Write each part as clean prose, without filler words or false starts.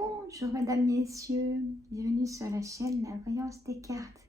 Bonjour mesdames, messieurs, bienvenue sur la chaîne La Voyance des cartes.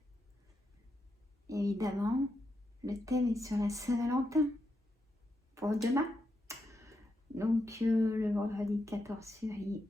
Évidemment, le thème est sur la Saint-Valentin pour demain, donc le vendredi 14 février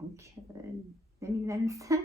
2025.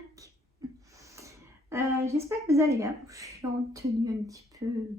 J'espère que vous allez bien. Je suis en tenue un petit peu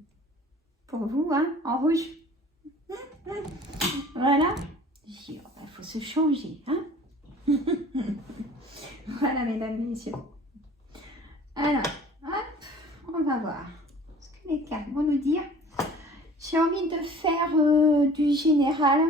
pour vous, hein, en rouge. Voilà, il faut se changer, hein. Voilà mesdames et messieurs. Alors, hop, on va voir ce que les cartes vont nous dire. J'ai envie de faire du général,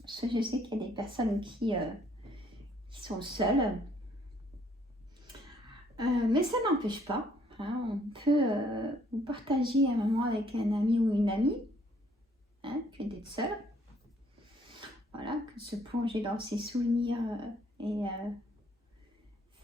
parce que je sais qu'il y a des personnes qui sont seules. Mais ça n'empêche pas, hein, on peut partager un moment avec un ami ou une amie, hein, que d'être seul. Voilà, que se plonger dans ses souvenirs et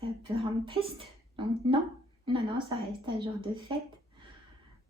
ça peut rendre triste. Donc non, ça reste un jour de fête.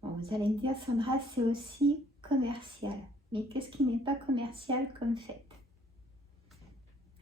Bon, vous allez me dire, Sandra, c'est aussi commercial. Mais qu'est-ce qui n'est pas commercial comme fête,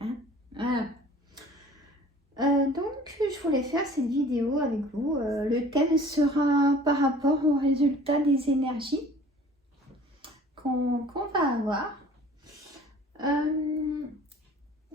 hein? Voilà. Donc, je voulais faire cette vidéo avec vous. Le thème sera par rapport au résultat des énergies qu'on va avoir.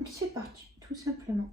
C'est parti, tout simplement.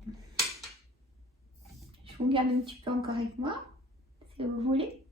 Je vous garde un petit peu encore avec moi, si vous voulez.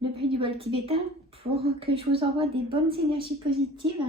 Le prix du bol tibétain pour que je vous envoie des bonnes énergies positives.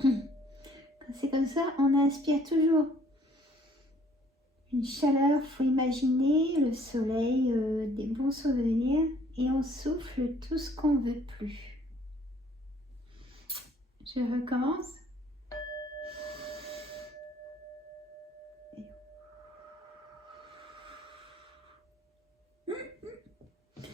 Quand c'est comme ça, on inspire toujours une chaleur, faut imaginer le soleil, des bons souvenirs, et on souffle tout ce qu'on veut plus. Je recommence.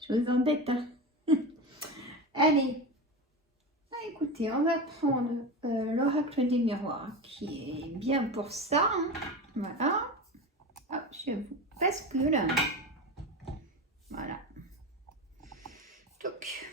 Je vous embête, hein. Allez, écoutez, on va prendre l'oracle des miroirs, qui est bien pour ça, hein. Voilà. Hop, je vous bascule. Voilà. Donc,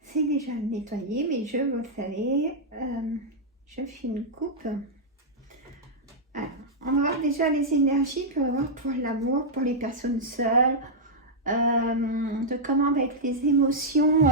c'est déjà nettoyé, mais vous le savez, je fais une coupe. Alors, on va voir déjà les énergies, puis on va voir pour l'amour, pour les personnes seules, de comment va être les émotions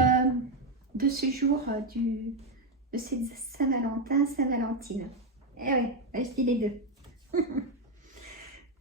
de ce jour, de cette Saint-Valentin, Saint-Valentine. Eh oui, je dis les deux.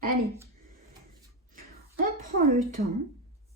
Allez, on prend le temps.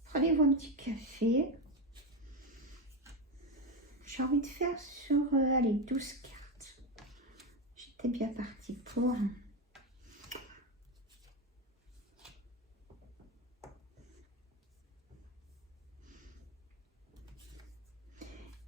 Prenez-vous un petit café. J'ai envie de faire sur, allez, 12 cartes. J'étais bien partie pour.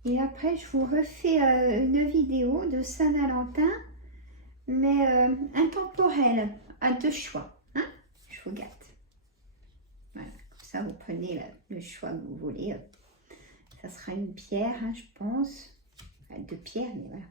Et après, je vous refais une vidéo de Saint-Valentin, mais intemporelle, à deux choix. Hein, je vous gâte. Voilà, comme ça, vous prenez le choix que vous voulez. Ça sera une pierre, hein, je pense. Enfin, deux pierres, mais voilà.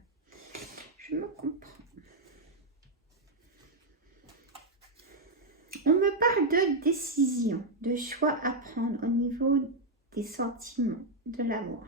Je me comprends. On me parle de décision, de choix à prendre au niveau des sentiments, de l'amour.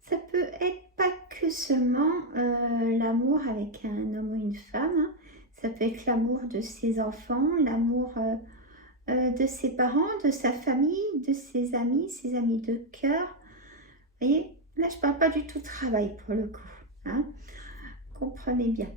Ça peut être pas que seulement l'amour avec un homme ou une femme. Hein. Ça peut être l'amour de ses enfants, l'amour de ses parents, de sa famille, de ses amis de cœur. Vous voyez, là, je ne parle pas du tout de travail pour le coup. Hein. Comprenez bien.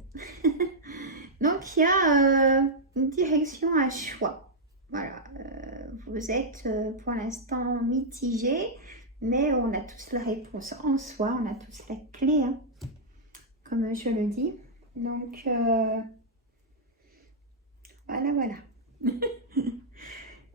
Donc, il y a une direction à choix. Voilà. Vous êtes pour l'instant mitigé, mais on a tous la réponse en soi. On a tous la clé, hein, comme je le dis. Donc, voilà. Il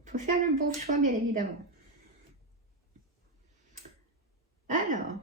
faut faire le bon choix, bien évidemment. Alors,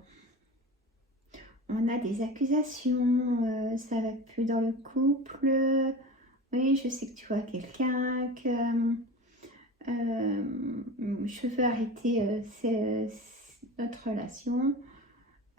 on a des accusations, ça va plus dans le couple. Oui, je sais que tu vois quelqu'un, que je veux arrêter notre relation,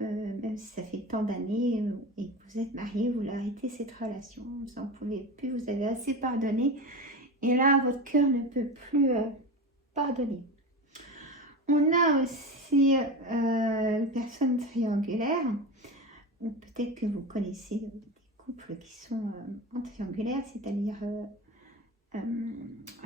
même si ça fait tant d'années et que vous êtes mariés, vous l'arrêtez cette relation, vous n'en pouvez plus, vous avez assez pardonné, et là, votre cœur ne peut plus pardonner. On a aussi personne triangulaire, ou peut-être que vous connaissez des couples qui sont en triangulaire, c'est-à-dire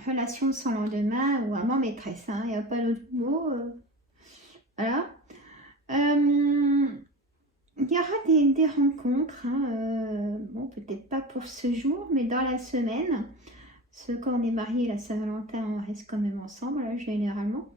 relation sans lendemain ou amant-maîtresse, hein, il n'y a pas d'autre mot. Voilà. Il y aura des rencontres, hein, bon, peut-être pas pour ce jour, mais dans la semaine. Parce que quand on est marié, la Saint-Valentin, on reste quand même ensemble, là, généralement.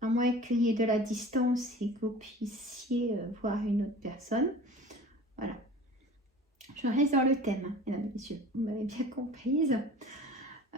À moins qu'il y ait de la distance et que vous puissiez voir une autre personne. Voilà. Je reste dans le thème, hein, mesdames et messieurs. Vous m'avez bien comprise.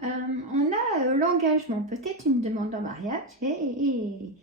On a l'engagement, peut-être une demande en mariage. Et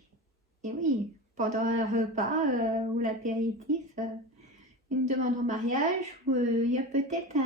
oui, pendant un repas ou l'apéritif, une demande en mariage. Ou il y a peut-être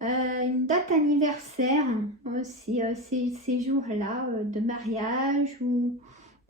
une date anniversaire aussi, ces jours-là de mariage ou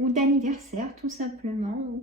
d'anniversaire tout simplement,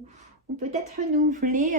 ou peut-être renouveler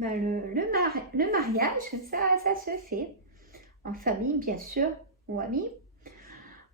bah, le mariage, ça se fait en famille bien sûr ou amis.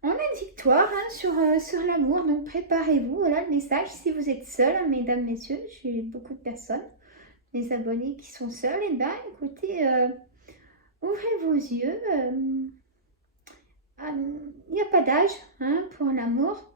On a une victoire hein, sur l'amour, donc préparez-vous, voilà le message. Si vous êtes seul, hein, mesdames, messieurs, j'ai beaucoup de personnes, les abonnés qui sont seuls, et bien écoutez, ouvrez vos yeux, il n'y a pas d'âge hein, pour l'amour.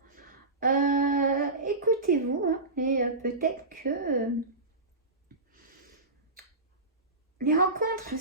Écoutez-vous hein, et peut-être que les rencontres,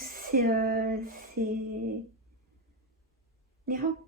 les rencontres,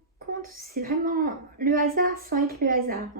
c'est vraiment le hasard sans être le hasard.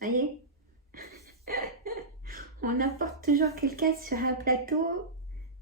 Voyez, on apporte toujours quelqu'un sur un plateau.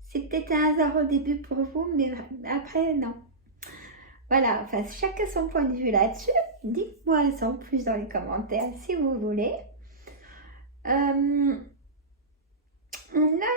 C'est peut-être un hasard au début pour vous, mais après, non. Voilà, enfin, chacun son point de vue là-dessus. Dites-moi en plus dans les commentaires si vous voulez. On a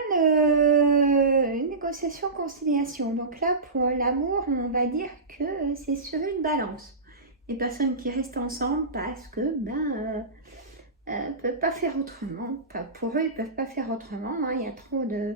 une négociation conciliation. Donc là, pour l'amour, on va dire que c'est sur une balance. Les personnes qui restent ensemble parce que ne peuvent pas faire autrement. Enfin, pour eux, ils ne peuvent pas faire autrement. Hein. Il y a trop de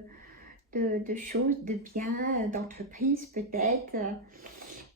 choses, de biens, d'entreprises peut-être.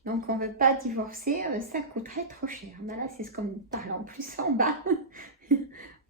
Donc on ne veut pas divorcer, ça coûterait trop cher. Ben là, c'est ce qu'on parle en plus en bas.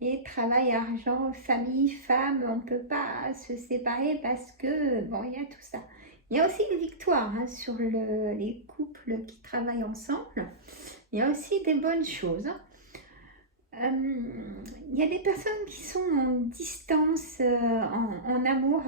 Et travail, argent, famille, femme, on ne peut pas se séparer parce que, bon, il y a tout ça. Il y a aussi des victoires hein, sur les couples qui travaillent ensemble. Il y a aussi des bonnes choses. Il y a des personnes qui sont en distance, en amour,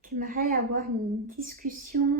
qui aimeraient avoir une discussion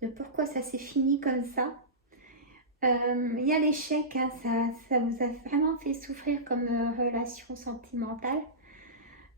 de pourquoi ça s'est fini comme ça. Il y a l'échec, hein, ça vous a vraiment fait souffrir comme relation sentimentale.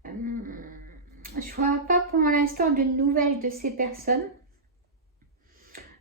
Je vois pas pour l'instant de nouvelles de ces personnes.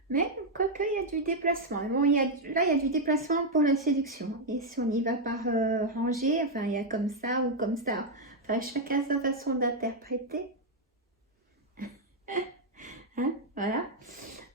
Mais quoique, il y a du déplacement. Bon, là, il y a du déplacement pour la séduction. Et si on y va par rangée, enfin, il y a comme ça ou comme ça. Enfin, chacun sa façon d'interpréter. Hein, voilà.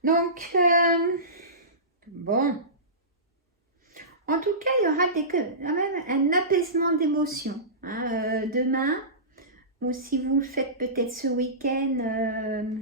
Donc, bon. En tout cas, il y aura quand même un apaisement d'émotions. Hein, demain, ou si vous le faites peut-être ce week-end,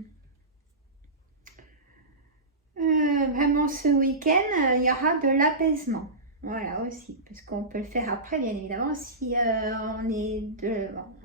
vraiment ce week-end, il y aura de l'apaisement. Voilà aussi, parce qu'on peut le faire après, bien évidemment, si on est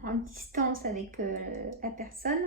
en distance avec la personne,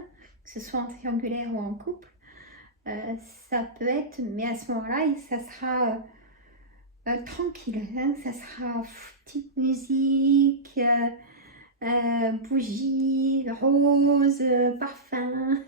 que ce soit en triangulaire ou en couple, ça peut être, mais à ce moment-là, ça sera tranquille, hein, ça sera petite musique, bougie, rose, parfum.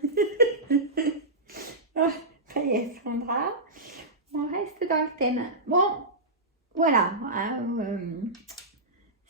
Oh, ça y est, Sandra, on reste dans le thème. Bon, voilà, hein,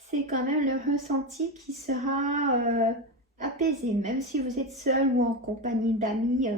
c'est quand même le ressenti qui sera apaisé, même si vous êtes seul ou en compagnie d'amis.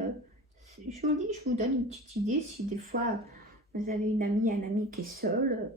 C'est joli, je vous donne une petite idée si des fois vous avez une amie, un ami qui est seul.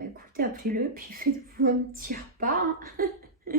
Écoutez, appelez-le, puis faites-vous un petit repas. Hein.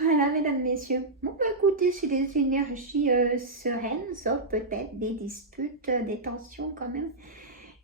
Voilà, mesdames, messieurs. Bon, écoutez, c'est des énergies sereines, sauf peut-être des disputes, des tensions quand même.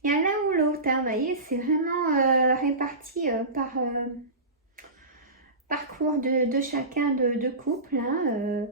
Il y a l'un ou l'autre, hein, vous voyez, c'est vraiment réparti par parcours de chacun de couple, hein,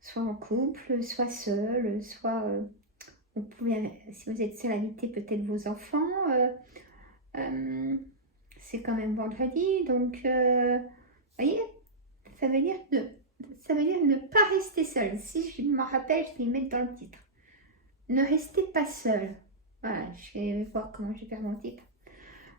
soit en couple, soit seul, soit vous pouvez, si vous êtes seul, inviter peut-être vos enfants. c'est quand même vendredi, donc, voyez, ça veut dire ne pas rester seul. Si je m'en rappelle, je vais le mettre dans le titre. Ne restez pas seul. Voilà, je vais voir comment je vais faire mon titre.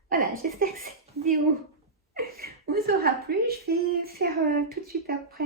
Voilà, j'espère que cette vidéo vous aura plu. Je vais faire tout de suite après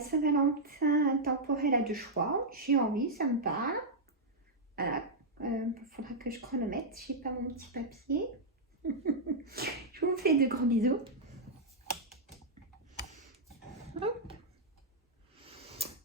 Saint-Valentin temporel à deux choix. J'ai envie, ça me parle. Voilà, il faudra que je chronomètre. Je n'ai pas mon petit papier. Je vous fais de gros bisous.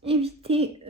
Évitez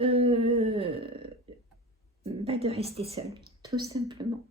de rester seul, tout simplement.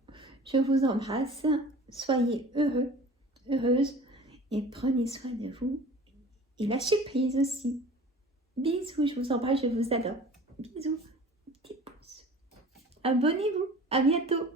Je vous embrasse. Soyez heureux, heureuse et prenez soin de vous. Et lâchez prise aussi. Bisous, je vous embrasse, je vous adore. Bisous, petit pouce. Abonnez-vous. À bientôt.